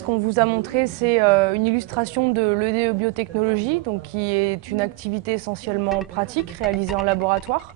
Ce qu'on vous a montré, c'est une illustration de l'EDE biotechnologie, donc qui est une activité essentiellement pratique réalisée en laboratoire.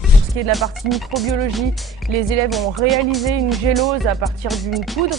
Pour ce qui est de la partie microbiologie, les élèves ont réalisé une gélose à partir d'une poudre.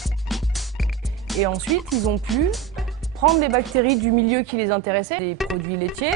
Et ensuite, ils ont pu prendre les bactéries du milieu qui les intéressait, des produits laitiers.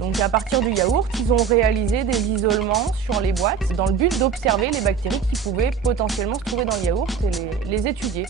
Donc à partir du yaourt, ils ont réalisé des isolements sur les boîtes dans le but d'observer les bactéries qui pouvaient potentiellement se trouver dans le yaourt et les étudier.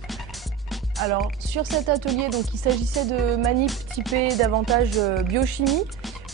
Alors sur cet atelier, donc, il s'agissait de manip typée davantage biochimie,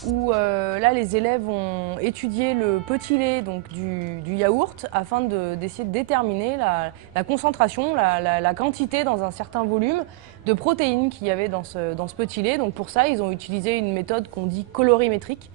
où là les élèves ont étudié le petit lait donc, du yaourt afin d'essayer de déterminer la concentration, la quantité dans un certain volume de protéines qu'il y avait dans ce petit lait. Donc pour ça, ils ont utilisé une méthode qu'on dit colorimétrique,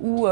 où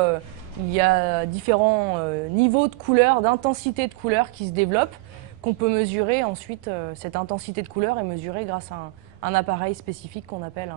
il y a différents niveaux de couleurs, d'intensité de couleurs qui se développent, qu'on peut mesurer ensuite. Cette intensité de couleur est mesurée grâce à un appareil spécifique qu'on appelle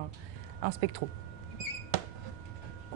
un spectro.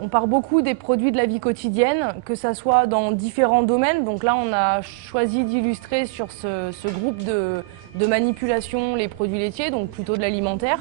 On part beaucoup des produits de la vie quotidienne, que ce soit dans différents domaines. Donc là, on a choisi d'illustrer sur ce groupe de manipulation les produits laitiers, donc plutôt de l'alimentaire.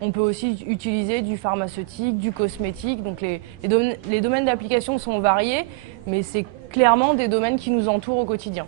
On peut aussi utiliser du pharmaceutique, du cosmétique. Donc les domaines d'application sont variés, mais c'est clairement des domaines qui nous entourent au quotidien.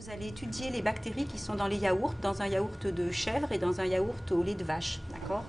Vous allez étudier les bactéries qui sont dans les yaourts, dans un yaourt de chèvre et dans un yaourt au lait de vache, d'accord ?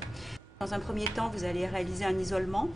Dans un premier temps, vous allez réaliser un isolement.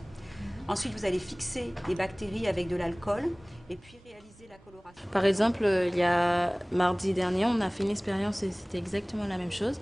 Ensuite, vous allez fixer les bactéries avec de l'alcool et puis réaliser la coloration. Par exemple, il y a mardi dernier, on a fait une expérience et c'était exactement la même chose.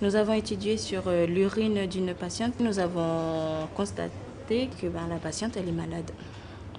Nous avons étudié sur l'urine d'une patiente. Nous avons constaté que la patiente, elle est malade.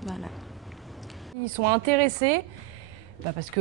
Voilà. Ils sont intéressés parce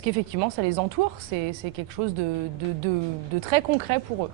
qu'effectivement, ça les entoure. C'est quelque chose de très concret pour eux.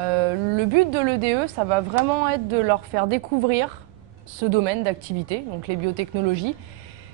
Le but de l'EDE, ça va vraiment être de leur faire découvrir ce domaine d'activité, donc les biotechnologies.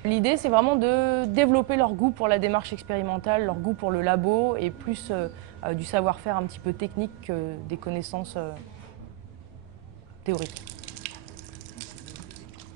L'idée, c'est vraiment de développer leur goût pour la démarche expérimentale, leur goût pour le labo et plus du savoir-faire un petit peu technique que des connaissances théoriques.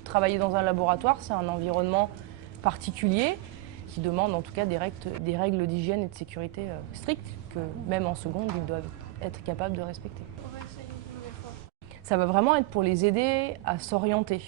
Travailler dans un laboratoire, c'est un environnement particulier qui demande en tout cas des règles d'hygiène et de sécurité strictes que même en seconde, ils doivent être capables de respecter. Ça va vraiment être pour les aider à s'orienter,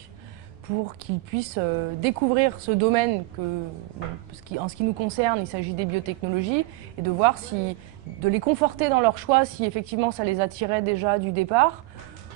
pour qu'ils puissent découvrir ce domaine en ce qui nous concerne, il s'agit des biotechnologies, et de voir de les conforter dans leur choix si effectivement ça les attirait déjà du départ,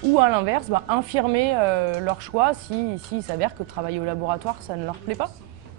ou à l'inverse, infirmer leur choix s'il s'avère que travailler au laboratoire, ça ne leur plaît pas,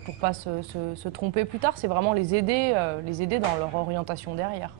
pour ne pas se tromper plus tard. C'est vraiment les aider dans leur orientation derrière.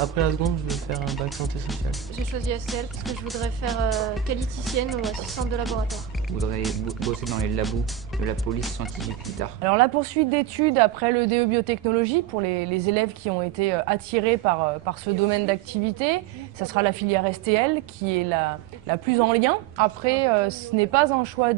Après la seconde, je vais faire un bac santé sociale. J'ai choisi STL parce que je voudrais faire qualiticienne ou assistante de laboratoire. Je voudrais bosser dans les labos de la police scientifique plus tard. Alors la poursuite d'études après le DE biotechnologie, pour les élèves qui ont été attirés par ce domaine d'activité, ça sera la filière STL qui est la plus en lien. Après, ce n'est pas un choix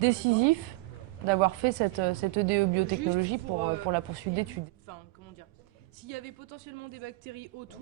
décisif d'avoir fait cette DE biotechnologie pour la poursuite d'études. S'il y avait potentiellement des bactéries autour...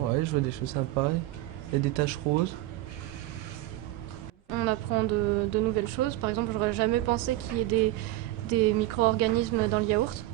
Ouais, je vois des choses sympas. Il y a des taches roses. On apprend de nouvelles choses. Par exemple, j'aurais jamais pensé qu'il y ait des micro-organismes dans le yaourt.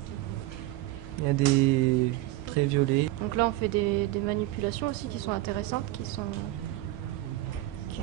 Il y a des traits violets. Donc là, on fait des manipulations aussi qui sont intéressantes, qui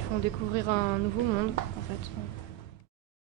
font découvrir un nouveau monde, en fait.